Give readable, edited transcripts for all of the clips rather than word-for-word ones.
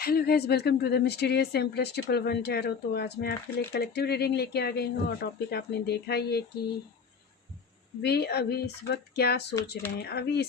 Hello guys, welcome to the mysterious empress 111 tarot. तो आज मैं आपके लिए कलेक्टिव रीडिंग लेके आ गई हूँ और टॉपिक आपने देखा ही है कि वे अभी इस वक्त क्या सोच रहे हैं। अभी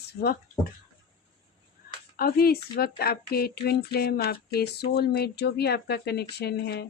इस वक्त आपके ट्विन फ्लेम, आपके सोलमेट, जो भी आपका कनेक्शन है,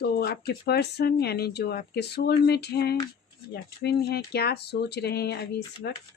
तो आपके पर्सन यानी जो आपके सोलमेट हैं या ट्विन हैं, क्या सोच रहे हैं अभी इस वक्त।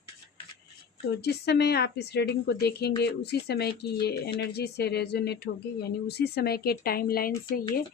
तो जिस समय आप इस रीडिंग को देखेंगे उसी समय की ये एनर्जी से रेजोनेट होगी, यानी उसी समय के टाइमलाइन से ये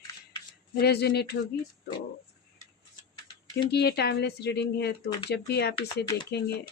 रेजोनेट होगी। तो क्योंकि ये टाइमलेस रीडिंग है, तो जब भी आप इसे देखेंगे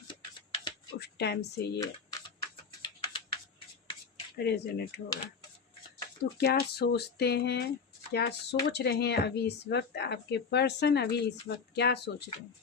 उस टाइम से ये रेजोनेट होगा। तो क्या सोचते हैं, क्या सोच रहे हैं अभी इस वक्त आपके पर्सन, अभी इस वक्त क्या सोच रहे हैं।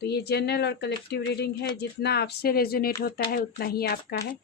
तो ये जनरल और कलेक्टिव रीडिंग है, जितना आपसे रेजोनेट होता है उतना ही आपका है।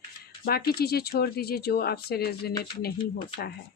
बाकी चीज़ें छोड़ दीजिए जो आपसे रेजोनेट नहीं होता है।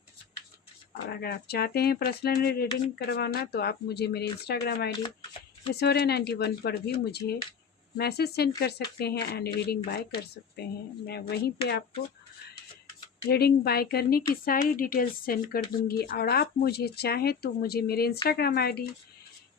और अगर आप चाहते हैं पर्सनल रीडिंग करवाना तो आप मुझे मेरे इंस्टाग्राम आईडी ऐश्वर्या91 पर भी मुझे मैसेज सेंड कर सकते हैं एंड रीडिंग बाय कर सकते हैं। मैं वहीं पे आपको रीडिंग बाय करने की सारी डिटेल्स सेंड कर दूंगी। और आप मुझे चाहें तो मुझे मेरे इंस्टाग्राम आईडी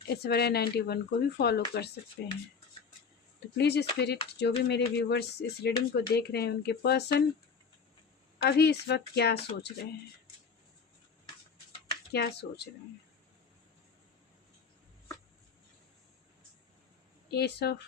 ऐश्वर्या91 को भी फॉलो कर सकते हैं। तो प्लीज़ स्पिरिट, जो भी मेरे व्यूवर्स इस रीडिंग को देख रहे हैं, उनके पर्सन अभी इस वक्त क्या सोच रहे हैं, क्या सोच रहे हैं। S of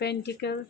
pentacle,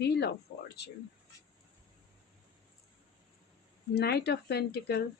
wheel of Fortune, night of pentacle,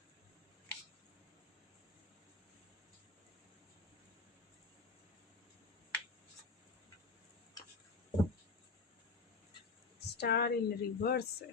star in reverse है।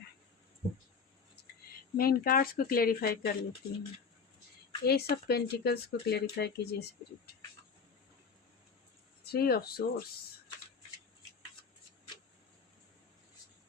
मैं इन कार्ड्स को क्लेरिफाई कर लेती हूँ। एस ऑफ पेंटिकल्स को क्लेरिफाई कीजिए spirit. Three of source,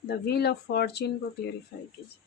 the wheel of Fortune को क्लेरिफाई कीजिए।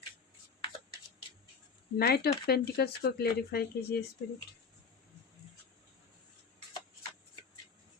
नाइट ऑफ पेंटिकल्स को क्लेरिफाई कीजिए स्पिरिट।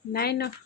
नाइन ऑफ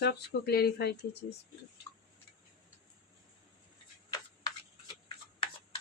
कप्स को क्लेरिफाई कीजिए स्पिरिट।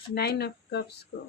नाइन ऑफ कप्स को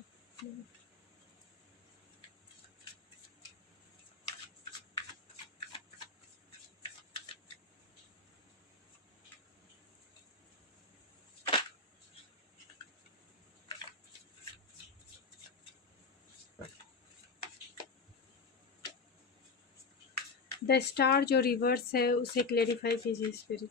द स्टार जो रिवर्स है उसे क्लेरिफाई कीजिए spirit.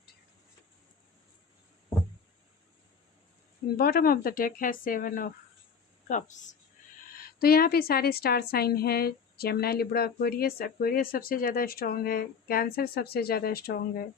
Bottom of the deck है सेवन ऑफ कप्स। तो यहाँ पे सारे स्टार साइन है। Gemini, Libra, Aquarius. एक्वेरियस सबसे ज़्यादा स्ट्रॉन्ग है। कैंसर सबसे ज़्यादा स्ट्रॉन्ग है।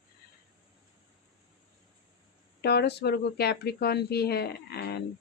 टॉरस, वर्गो, कैप्रिकॉन भी है एंड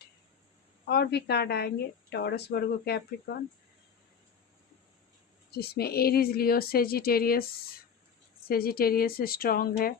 और भी कार्ड आएंगे। टॉरस, वर्गो, कैप्रिकॉन, जिसमें एरीज, लियो, सेजिटेरियस स्ट्रॉन्ग है।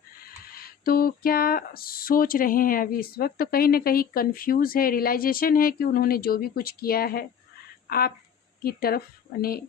तो क्या सोच रहे हैं अभी इस वक्त, तो कहीं ना कहीं कंफ्यूज है। रियलाइजेशन है कि उन्होंने जो भी कुछ किया है आपकी तरफ, यानी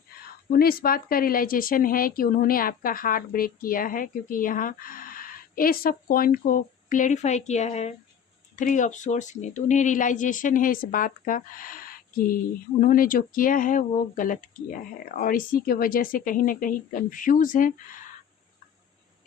उन्हें इस बात का रियलाइजेशन है कि उन्होंने आपका हार्ट ब्रेक किया है, क्योंकि यहाँ एस ऑफ कॉइन को क्लेरिफाई किया है थ्री ऑफ सोर्स ने। तो उन्हें रियलाइजेशन है इस बात का कि उन्होंने जो किया है वो गलत किया है, और इसी के वजह से कहीं ना कहीं कंफ्यूज है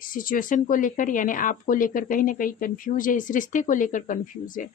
सिचुएशन को लेकर, यानी आपको लेकर कहीं ना कहीं कंफ्यूज है, इस रिश्ते को लेकर कंफ्यूज है।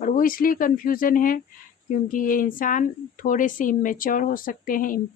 और वो इसलिए कंफ्यूजन है क्योंकि ये इंसान थोड़े से इमेच्योर हो सकते हैं,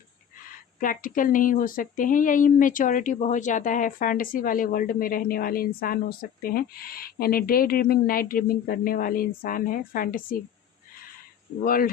प्रैक्टिकल नहीं हो सकते हैं, या इमेच्योरिटी बहुत ज़्यादा है, फैंटेसी वाले वर्ल्ड में रहने वाले इंसान हो सकते हैं, यानी डे ड्रीमिंग, नाइट ड्रीमिंग करने वाले इंसान है। फैंटेसी वर्ल्ड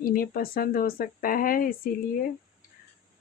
इन्हें पसंद हो सकता है, इसीलिए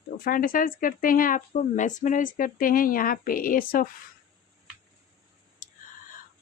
तो फैंटेसाइज करते हैं, आपको मेस्मराइज करते हैं। यहाँ पे एस ऑफ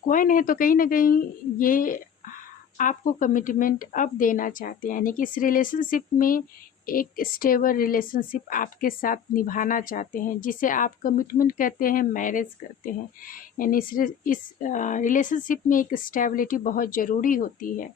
कॉइन है, तो कहीं ना कहीं ये आपको कमिटमेंट अब देना चाहते हैं, यानी कि इस रिलेशनशिप में एक स्टेबल रिलेशनशिप आपके साथ निभाना चाहते हैं, जिसे आप कमिटमेंट कहते हैं, मैरिज करते हैं। यानी इस रिलेशनशिप में एक स्टेबिलिटी बहुत ज़रूरी होती है।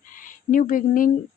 न्यू बिगनिंग,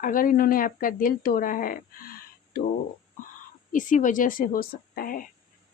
अगर इन्होंने आपका दिल तोड़ा है तो इसी वजह से हो सकता है।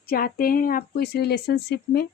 चाहते हैं आपको इस रिलेशनशिप में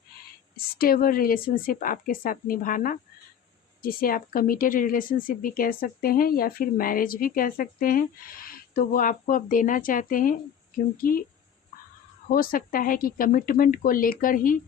स्टेबल रिलेशनशिप आपके साथ निभाना, जिसे आप कमिटेड रिलेशनशिप भी कह सकते हैं या फिर मैरिज भी कह सकते हैं, तो वो आपको अब देना चाहते हैं। क्योंकि हो सकता है कि कमिटमेंट को लेकर ही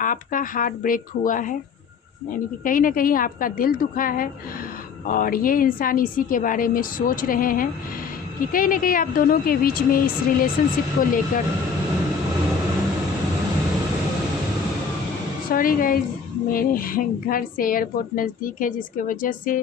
आपका हार्ट ब्रेक हुआ है, यानी कि कहीं ना कहीं आपका दिल दुखा है और ये इंसान इसी के बारे में सोच रहे हैं कि कहीं ना कहीं आप दोनों के बीच में इस रिलेशनशिप को लेकर, सॉरी गाइज, मेरे घर से एयरपोर्ट नज़दीक है, जिसके वजह से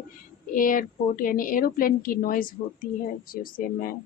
एयरपोर्ट यानी एरोप्लेन की नॉइज़ होती है, जिससे मैं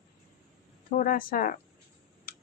थोड़ा सा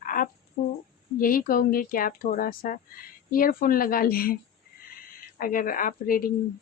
आपको यही कहूँगी कि आप थोड़ा सा ईयरफोन लगा लें अगर आप रीडिंग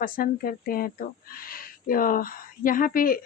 पसंद करते हैं तो। यहाँ पे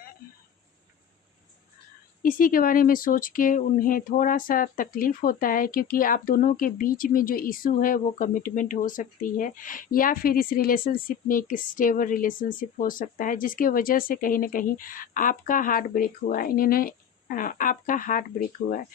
इसी के बारे में सोच के उन्हें थोड़ा सा तकलीफ़ होता है, क्योंकि आप दोनों के बीच में जो इशू है वो कमिटमेंट हो सकती है या फिर इस रिलेशनशिप में एक स्टेबल रिलेशनशिप हो सकता है, जिसके वजह से कहीं ना कहीं आपका हार्ट ब्रेक हुआ है। आपका हार्ट ब्रेक हुआ है,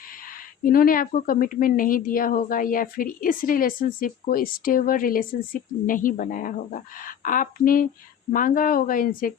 इन्होंने आपको कमिटमेंट नहीं दिया होगा या फिर इस रिलेशनशिप को स्टेबल रिलेशनशिप नहीं बनाया होगा। आपने मांगा होगा इनसे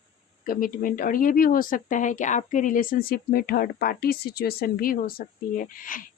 कमिटमेंट, और ये भी हो सकता है कि आपके रिलेशनशिप में थर्ड पार्टी सिचुएशन भी हो सकती है,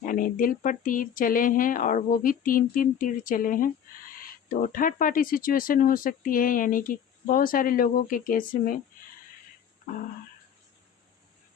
यानी दिल पर तीर चले हैं और वो भी 3-3 तीर चले हैं, तो थर्ड पार्टी सिचुएशन हो सकती है। यानी कि बहुत सारे लोगों के केस में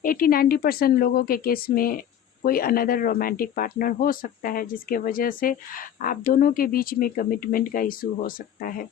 80-90% लोगों के केस में कोई अनदर रोमांटिक पार्टनर हो सकता है, जिसके वजह से आप दोनों के बीच में कमिटमेंट का इशू हो सकता है।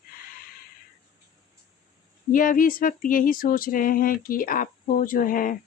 ये अभी इस वक्त यही सोच रहे हैं कि आपको जो है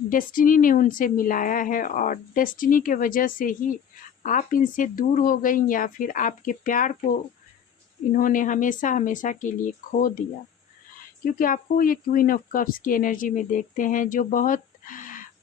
डेस्टिनी ने उनसे मिलाया है और डेस्टिनी के वजह से ही आप इनसे दूर हो गई, या फिर आपके प्यार को इन्होंने हमेशा हमेशा के लिए खो दिया। क्योंकि आपको ये क्वीन ऑफ कप्स की एनर्जी में देखते हैं, जो बहुत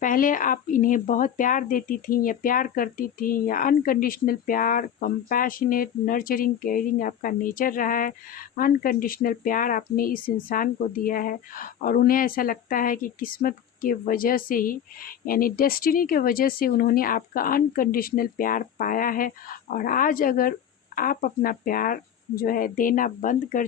पहले आप इन्हें बहुत प्यार देती थी या प्यार करती थी, या अनकंडीशनल प्यार, कंपैशनेट, नर्चरिंग, केयरिंग आपका नेचर रहा है। अनकंडीशनल प्यार आपने इस इंसान को दिया है और उन्हें ऐसा लगता है कि किस्मत के वजह से ही, यानी डेस्टिनी के वजह से उन्होंने आपका अनकंडीशनल प्यार पाया है। और आज अगर आप अपना प्यार जो है देना बंद कर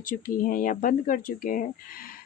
चुकी हैं या बंद कर चुके हैं,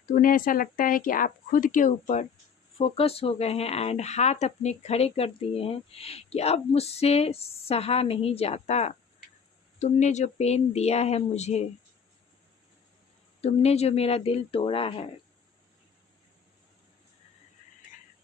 तो उन्हें ऐसा लगता है कि आप खुद के ऊपर फोकस हो गए हैं एंड हाथ अपने खड़े कर दिए हैं कि अब मुझसे सहा नहीं जाता। तुमने जो पेन दिया है मुझे, तुमने जो मेरा दिल तोड़ा है,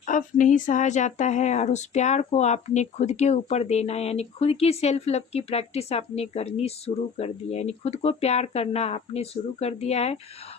अब नहीं सहा जाता है। और उस प्यार को आपने खुद के ऊपर देना, यानी खुद की सेल्फ लव की प्रैक्टिस आपने करनी शुरू कर दी है, यानी खुद को प्यार करना आपने शुरू कर दिया है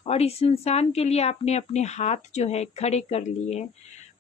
और इस इंसान के लिए आपने अपने हाथ जो है खड़े कर लिए हैं।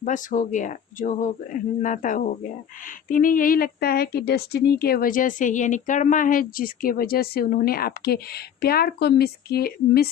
बस हो गया, जो हो ना था हो गया। तो इन्हें यही लगता है कि डेस्टिनी के वजह से ही, यानी कर्मा है जिसके वजह से उन्होंने आपके प्यार को मिस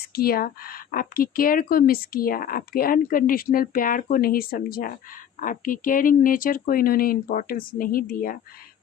किया, आपकी केयर को मिस किया, आपके अनकंडीशनल प्यार को नहीं समझा, आपकी केयरिंग नेचर को इन्होंने इम्पोर्टेंस नहीं दिया।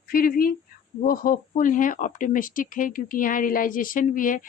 फिर भी वो होपफुल हैं, ऑप्टिमिस्टिक है, क्योंकि यहाँ रियलाइजेशन भी है।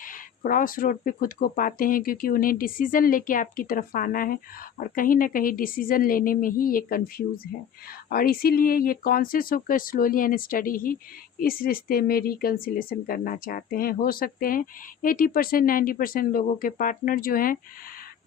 क्रॉस रोड पे खुद को पाते हैं, क्योंकि उन्हें डिसीज़न लेके आपकी तरफ आना है और कहीं ना कहीं डिसीज़न लेने में ही ये कंफ्यूज है, और इसीलिए ये कॉन्शियस होकर स्लोली एंड स्टडी ही इस रिश्ते में रिकन्सिलेशन करना चाहते हैं। हो सकते हैं 80% 90% लोगों के पार्टनर जो हैं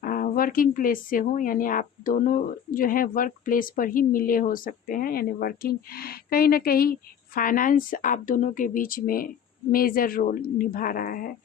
वर्किंग प्लेस से हो, यानी आप दोनों जो है वर्क प्लेस पर ही मिले हो सकते हैं, यानी वर्किंग, कहीं ना कहीं फाइनेंस आप दोनों के बीच में मेजर रोल निभा रहा है।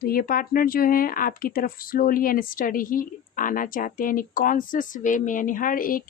तो ये पार्टनर जो हैं आपकी तरफ स्लोली एंड स्टडी ही आना चाहते हैं, यानी कॉन्शियस वे में, यानी हर एक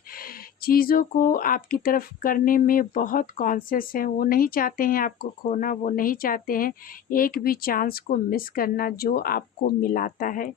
चीज़ों को आपकी तरफ करने में बहुत कॉन्शियस हैं। वो नहीं चाहते हैं आपको खोना, वो नहीं चाहते हैं एक भी चांस को मिस करना जो आपको मिलाता है,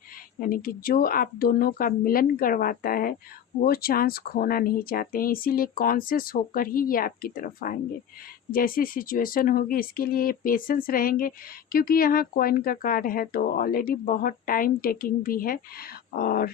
यानी कि जो आप दोनों का मिलन करवाता है वो चांस खोना नहीं चाहते हैं। इसीलिए कॉन्शियस होकर ही ये आपकी तरफ आएंगे। जैसी सिचुएशन होगी इसके लिए ये पेशेंस रहेंगे, क्योंकि यहाँ कॉइन का कार्ड है तो ऑलरेडी बहुत टाइम टेकिंग भी है। और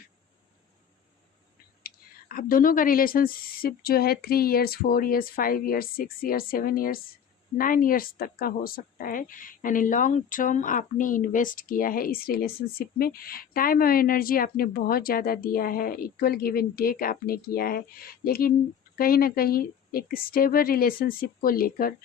आप दोनों का रिलेशनशिप जो है 3 years, 4 years, 5 years, 6 years, 7 years, 9 years तक का हो सकता है, यानी लॉन्ग टर्म आपने इन्वेस्ट किया है इस रिलेशनशिप में। टाइम और एनर्जी आपने बहुत ज़्यादा दिया है, इक्वल गिव एंड टेक आपने किया है, लेकिन कहीं ना कहीं एक स्टेबल रिलेशनशिप को लेकर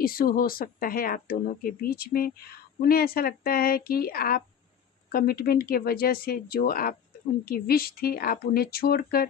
इशू हो सकता है आप दोनों के बीच में। उन्हें ऐसा लगता है कि आप कमिटमेंट के वजह से जो आप उनकी विश थी आप उन्हें छोड़कर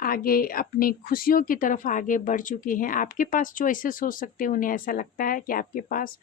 आगे अपनी खुशियों की तरफ आगे बढ़ चुकी हैं। आपके पास चॉइसेस हो सकते हैं, उन्हें ऐसा लगता है कि आपके पास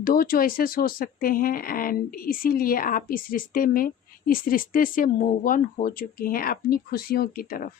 2 चॉइसेस हो सकते हैं एंड इसीलिए आप इस रिश्ते से मूव ऑन हो चुके हैं अपनी खुशियों की तरफ।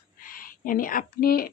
यानी अपने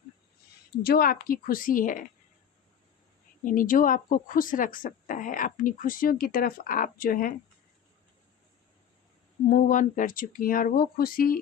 जो आपकी खुशी है, यानी जो आपको खुश रख सकता है, अपनी खुशियों की तरफ आप जो है मूव ऑन कर चुकी हैं। और वो खुशी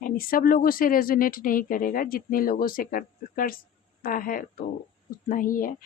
यानी सब लोगों से रेजोनेट नहीं करेगा, जितने लोगों से करता है तो उतना ही है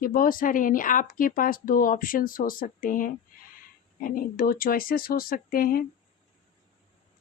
कि बहुत सारे, यानी आपके पास 2 ऑप्शंस हो सकते हैं, यानी 2 चॉइसेस हो सकते हैं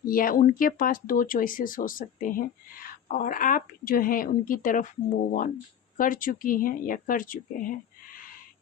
या उनके पास 2 चॉइसेस हो सकते हैं और आप जो है उनकी तरफ मूव ऑन कर चुकी हैं या कर चुके हैं।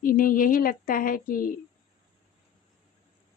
इन्हें यही लगता है कि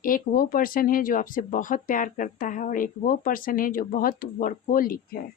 एक वो पर्सन है जो आपसे बहुत प्यार करता है और एक वो पर्सन है जो बहुत वर्कोलिक है।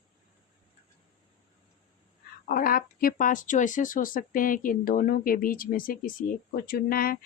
और आपके पास चॉइसेस हो सकते हैं कि इन दोनों के बीच में से किसी एक को चुनना है।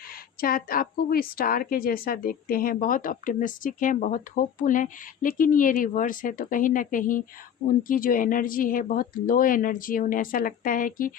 आपको वो स्टार के जैसा देखते हैं, बहुत ऑप्टिमिस्टिक हैं, बहुत होपफुल हैं, लेकिन ये रिवर्स है। तो कहीं ना कहीं उनकी जो एनर्जी है बहुत लो एनर्जी है। उन्हें ऐसा लगता है कि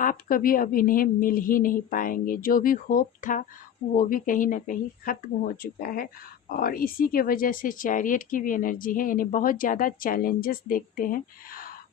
आप कभी अब इन्हें मिल ही नहीं पाएंगे। जो भी होप था वो भी कहीं ना कहीं ख़त्म हो चुका है और इसी के वजह से चैरियट की भी एनर्जी है, यानी बहुत ज़्यादा चैलेंजेस देखते हैं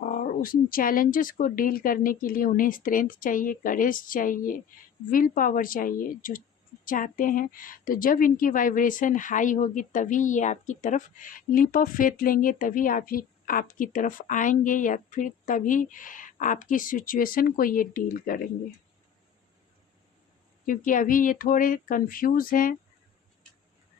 और उस चैलेंजेस को डील करने के लिए उन्हें स्ट्रेंथ चाहिए, करेज चाहिए, विल पावर चाहिए जो चाहते हैं। तो जब इनकी वाइब्रेशन हाई होगी तभी ये आपकी तरफ लीप ऑफ फेथ लेंगे, तभी आपकी तरफ आएंगे या फिर तभी आपकी सिचुएशन को ये डील करेंगे, क्योंकि अभी ये थोड़े कंफ्यूज हैं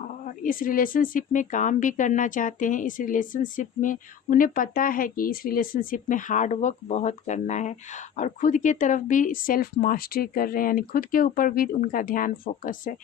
और इस रिलेशनशिप में काम भी करना चाहते हैं। इस रिलेशनशिप में उन्हें पता है कि इस रिलेशनशिप में हार्ड वर्क बहुत करना है और ख़ुद के तरफ भी सेल्फ मास्टरी कर रहे हैं, यानी खुद के ऊपर भी उनका ध्यान फोकस है,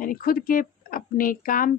यानी खुद के अपने काम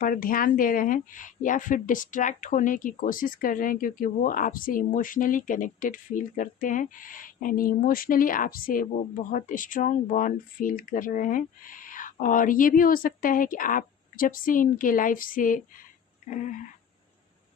पर ध्यान दे रहे हैं या फिर डिस्ट्रैक्ट होने की कोशिश कर रहे हैं, क्योंकि वो आपसे इमोशनली कनेक्टेड फील करते हैं, यानी इमोशनली आपसे वो बहुत स्ट्रॉन्ग बॉन्ड फील कर रहे हैं। और ये भी हो सकता है कि आप जब से इनके लाइफ से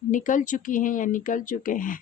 निकल चुकी हैं या निकल चुके हैं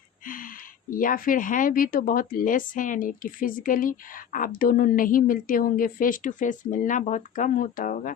या फिर हैं भी तो बहुत लेस हैं, यानी कि फ़िज़िकली आप दोनों नहीं मिलते होंगे, फ़ेस टू फेस मिलना बहुत कम होता होगा।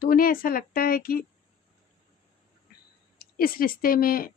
तो उन्हें ऐसा लगता है कि इस रिश्ते में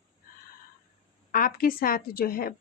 आपके साथ जो है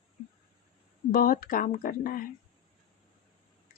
बहुत काम करना है,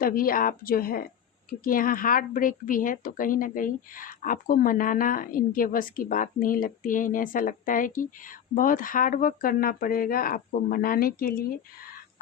तभी आप जो है, क्योंकि यहाँ हार्ट ब्रेक भी है तो कहीं ना कहीं आपको मनाना इनके बस की बात नहीं लगती है। इन्हें ऐसा लगता है कि बहुत हार्ड वर्क करना पड़ेगा आपको मनाने के लिए,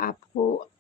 आपको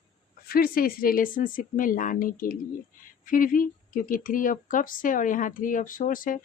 फिर से इस रिलेशनशिप में लाने के लिए। फिर भी क्योंकि 3 ऑफ कप्स है और यहाँ 3 ऑफ सोर्स है,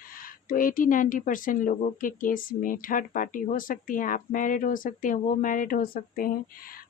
तो 80-90% लोगों के केस में थर्ड पार्टी हो सकती है। आप मैरिड हो सकते हैं, वो मैरिड हो सकते हैं,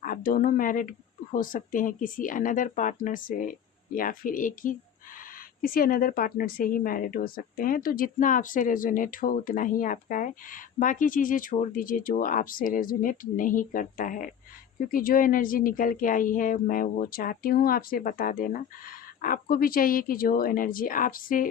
आप दोनों मैरिड हो सकते हैं किसी अनदर पार्टनर से या फिर एक ही किसी अनदर पार्टनर से ही मैरिड हो सकते हैं। तो जितना आपसे रेजोनेट हो उतना ही आपका है, बाकी चीज़ें छोड़ दीजिए जो आपसे रेजोनेट नहीं करता है, क्योंकि जो एनर्जी निकल के आई है मैं वो चाहती हूँ आपसे बता देना। आपको भी चाहिए कि जो एनर्जी आपसे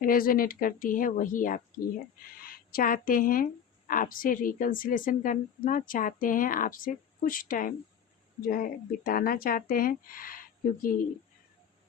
रेजोनेट करती है वही आपकी है। चाहते हैं आपसे रिकन्सिलेशन करना, चाहते हैं आपसे कुछ टाइम जो है बिताना चाहते हैं, क्योंकि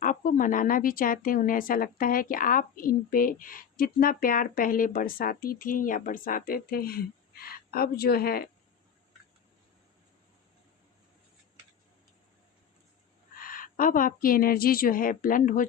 आपको मनाना भी चाहते हैं। उन्हें ऐसा लगता है कि आप इन पे जितना प्यार पहले बरसाती थी या बरसाते थे अब जो है अब आपकी एनर्जी जो है ब्लंड हो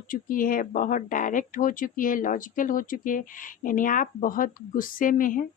चुकी है, बहुत डायरेक्ट हो चुकी है, लॉजिकल हो चुकी है, यानी आप बहुत गुस्से में हैं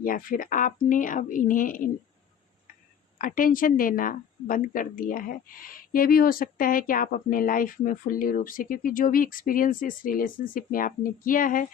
या फिर आपने अब इन्हें अटेंशन देना बंद कर दिया है। ये भी हो सकता है कि आप अपने लाइफ में फुल्ली रूप से, क्योंकि जो भी एक्सपीरियंस इस रिलेशनशिप में आपने किया है,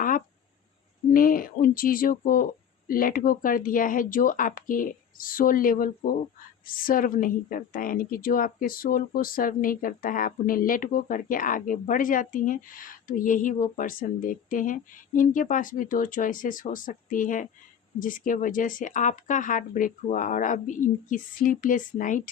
आपने उन चीज़ों को लेट गो कर दिया है जो आपके सोल लेवल को सर्व नहीं करता है, यानी कि जो आपके सोल को सर्व नहीं करता है आप उन्हें लेट गो करके आगे बढ़ जाती हैं। तो यही वो पर्सन देखते हैं। इनके पास भी 2 चॉइसेस हो सकती है, जिसके वजह से आपका हार्ट ब्रेक हुआ और अब इनकी स्लीपलेस नाइट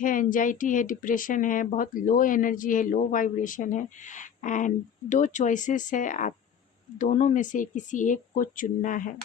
है, एंजाइटी है, डिप्रेशन है, बहुत लो एनर्जी है, लो वाइब्रेशन है। एंड दो चॉइसेस है, आप दोनों में से किसी एक को चुनना है।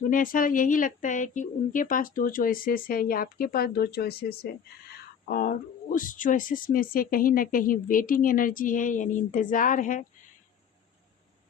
तो उन्हें ऐसा यही लगता है कि उनके पास दो चॉइसेस है या आपके पास दो चॉइसेस है, और उस चॉइसेस में से कहीं ना कहीं वेटिंग एनर्जी है, यानी इंतज़ार है,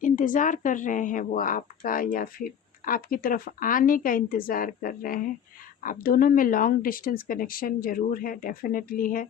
इंतज़ार कर रहे हैं वो आपका, या फिर आपकी तरफ आने का इंतज़ार कर रहे हैं। आप दोनों में लॉन्ग डिस्टेंस कनेक्शन ज़रूर है, डेफिनेटली है।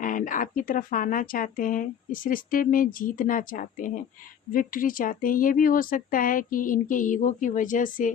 एंड आपकी तरफ आना चाहते हैं, इस रिश्ते में जीतना चाहते हैं, विक्ट्री चाहते हैं। ये भी हो सकता है कि इनके ईगो की वजह से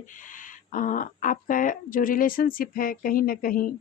आपका जो रिलेशनशिप है कहीं ना कहीं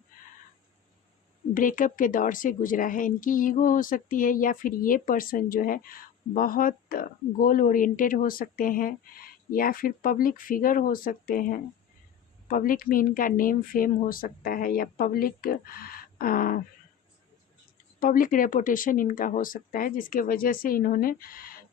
ब्रेकअप के दौर से गुजरा है। इनकी ईगो हो सकती है, या फिर ये पर्सन जो है बहुत गोल ओरिएंटेड हो सकते हैं, या फिर पब्लिक फिगर हो सकते हैं, पब्लिक में इनका नेम फेम हो सकता है, या पब्लिक रेपुटेशन इनका हो सकता है, जिसके वजह से इन्होंने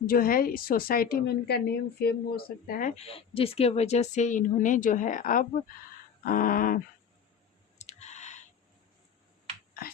जो है सोसाइटी में इनका नेम फेम हो सकता है, जिसके वजह से इन्होंने जो है अब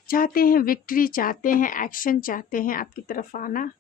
चाहते हैं विक्ट्री, चाहते हैं एक्शन, चाहते हैं आपकी तरफ आना,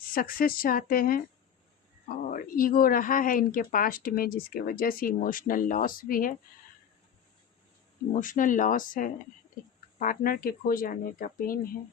सक्सेस चाहते हैं। और ईगो रहा है इनके पास्ट में, जिसके वजह से इमोशनल लॉस भी है, इमोशनल लॉस है, एक पार्टनर के खो जाने का पेन है।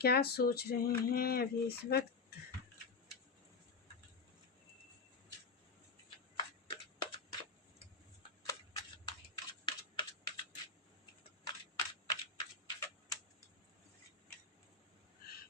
क्या सोच रहे हैं अभी इस वक्त?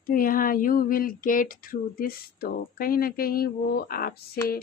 तो यहाँ you will get through this, तो कहीं ना कहीं वो आपसे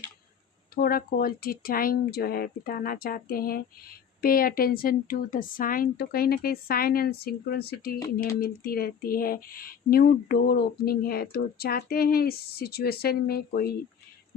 थोड़ा क्वालिटी टाइम जो है बिताना चाहते हैं। Pay attention to the sign, तो कहीं ना कहीं साइन एंड सिंक्रोनिसिटी इन्हें मिलती रहती है, न्यू डोर ओपनिंग है। तो चाहते हैं इस सिचुएशन में कोई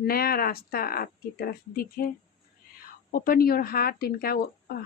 नया रास्ता आपकी तरफ दिखे। ओपन योर हार्ट, इनका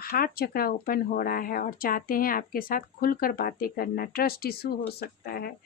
हार्ट चक्रा ओपन हो रहा है और चाहते हैं आपके साथ खुलकर बातें करना। ट्रस्ट इशू हो सकता है,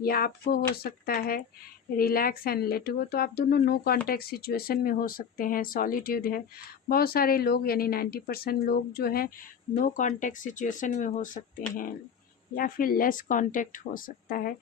या आपको हो सकता है रिलैक्स एंड लेट गो। तो आप दोनों नो कांटेक्ट सिचुएशन में हो सकते हैं, सॉलिट्यूड है। बहुत सारे लोग यानी 90% लोग जो हैं नो कांटेक्ट सिचुएशन में हो सकते हैं, या फिर लेस कांटेक्ट हो सकता है।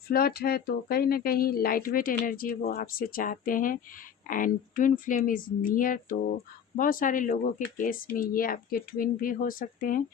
फ्लर्ट है, तो कहीं ना कहीं लाइट वेट एनर्जी वो आपसे चाहते हैं। And twin flame is near, तो बहुत सारे लोगों के केस में ये आपके ट्विन भी हो सकते हैं।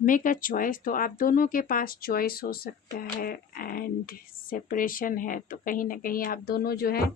मेक अ चॉइस, तो आप दोनों के पास चॉइस हो सकता है। एंड सेपरेशन है, तो कहीं ना कहीं आप दोनों जो है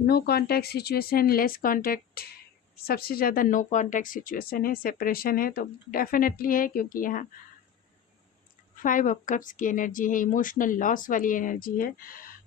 no contact situation, less contact, सबसे ज़्यादा नो कांटेक्ट सिचुएशन है, सेपरेशन है, तो डेफिनेटली है, क्योंकि यहाँ 5 ऑफ कप्स की एनर्जी है, इमोशनल लॉस वाली एनर्जी है।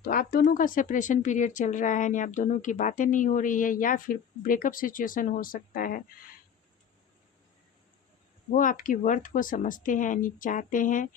तो आप दोनों का सेपरेशन पीरियड चल रहा है, यानी आप दोनों की बातें नहीं हो रही है, या फिर ब्रेकअप सिचुएशन हो सकता है। वो आपकी वर्थ को समझते हैं, यानी चाहते हैं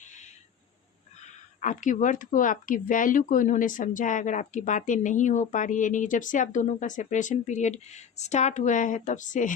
आपकी वर्थ को, आपकी वैल्यू को इन्होंने समझा है। अगर आपकी बातें नहीं हो पा रही है, यानी कि जब से आप दोनों का सेपरेशन पीरियड स्टार्ट हुआ है तब से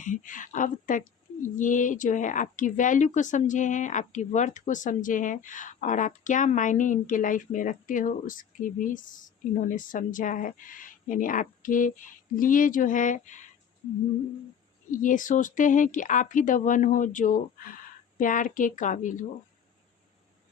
अब तक ये जो है आपकी वैल्यू को समझे हैं, आपकी वर्थ को समझे हैं, और आप क्या मायने इनके लाइफ में रखते हो उसकी भी इन्होंने समझा है। यानी आपके लिए जो है ये सोचते हैं कि आप ही द वन हो जो प्यार के काबिल हो।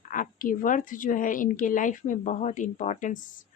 आपकी वर्थ जो है इनके लाइफ में बहुत इम्पोर्टेंस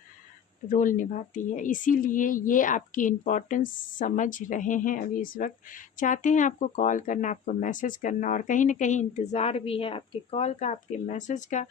रोल निभाती है, इसीलिए ये आपकी इम्पोर्टेंस समझ रहे हैं अभी इस वक्त। चाहते हैं आपको कॉल करना, आपको मैसेज करना, और कहीं ना कहीं इंतज़ार भी है आपके कॉल का, आपके मैसेज का,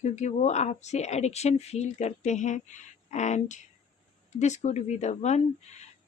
क्योंकि वो आपसे एडिक्शन फील करते हैं। And this could be the one,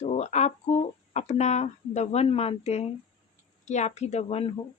तो आपको अपना द वन मानते हैं कि आप ही द वन हो।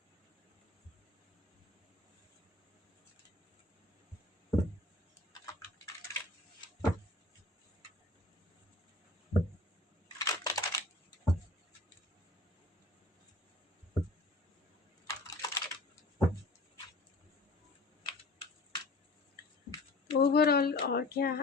ओवरऑल और क्या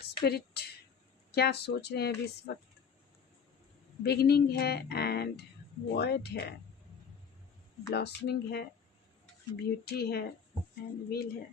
स्पिरिट क्या सोच रहे हैं अभी इस वक्त? बिगिनिंग है एंड वॉइड है, ब्लॉसमिंग है, ब्यूटी है एंड व्हील है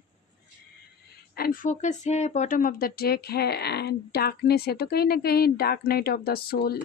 एंड फोकस है, बॉटम ऑफ द डेक है एंड डार्कनेस है। तो कहीं ना कहीं dark night of the soul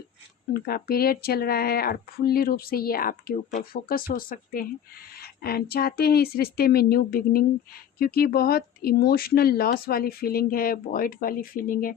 उनका पीरियड चल रहा है और फुल्ली रूप से ये आपके ऊपर फोकस हो सकते हैं एंड चाहते हैं इस रिश्ते में न्यू बिगनिंग, क्योंकि बहुत इमोशनल लॉस वाली फीलिंग है, वॉइड वाली फीलिंग है।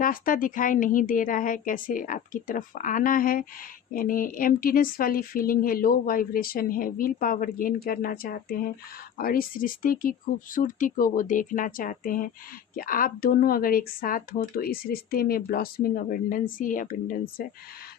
रास्ता दिखाई नहीं दे रहा है कैसे आपकी तरफ आना है, यानी एम्प्टीनेस वाली फीलिंग है, लो वाइब्रेशन है, विल पावर गेन करना चाहते हैं और इस रिश्ते की खूबसूरती को वो देखना चाहते हैं कि आप दोनों अगर एक साथ हो तो इस रिश्ते में ब्लॉसमिंग अबंडेंस ही अबंडेंस है।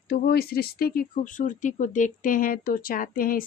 तो वो इस रिश्ते की खूबसूरती को देखते हैं तो चाहते हैं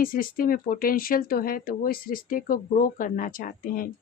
इस रिश्ते में पोटेंशियल तो है, तो वो इस रिश्ते को ग्रो करना चाहते हैं,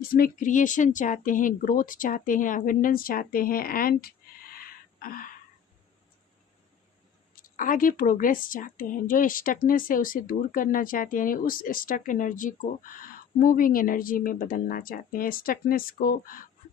इसमें क्रिएशन चाहते हैं, ग्रोथ चाहते हैं, अबंडेंस चाहते हैं एंड आगे प्रोग्रेस चाहते हैं। जो स्टकनेस है उसे दूर करना चाहते हैं, यानी उस स्टक एनर्जी को मूविंग एनर्जी में बदलना चाहते हैं, स्टकनेस को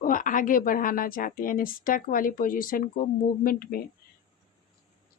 आगे बढ़ाना चाहते हैं, यानी स्टक वाली पोजीशन को मूवमेंट में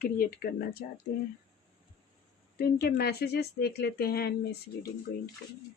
क्रिएट करना चाहते हैं। तो इनके मैसेजेस देख लेते हैं एंड मैं इस रीडिंग को एंड करूँगी।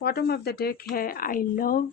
बॉटम ऑफ द डेक है I love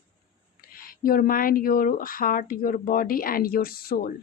your mind, your heart, your body and your soul.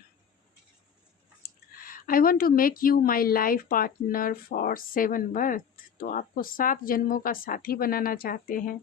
I want to make you my life partner for 7 birth. तो आपको 7 जन्मों का साथी बनाना चाहते हैं।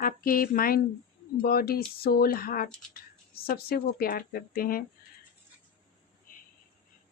आपके माइंड, बॉडी, सोल, हार्ट सबसे वो प्यार करते हैं।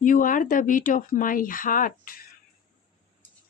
You are the beat of my heart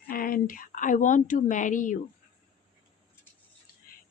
and I want to marry you.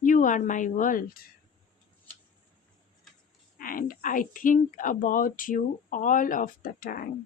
You are my world and I think about you all of the time।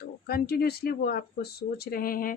तो कंटिन्यूसली वो आपको सोच रहे हैं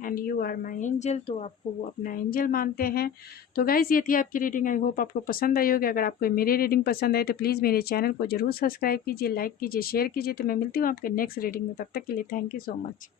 and you are my angel, तो आपको वो अपना एंजल मानते हैं। तो गाइज़ ये थी आपकी रीडिंग, आई होप आपको पसंद आई होगी। अगर आपको मेरी रीडिंग पसंद आई तो प्लीज़ मेरे चैनल को ज़रूर सब्सक्राइब कीजिए, लाइक कीजिए, शेयर कीजिए। तो मैं मिलती हूँ आपके नेक्स्ट रीडिंग में, तब तक के लिए थैंक यू सो मच।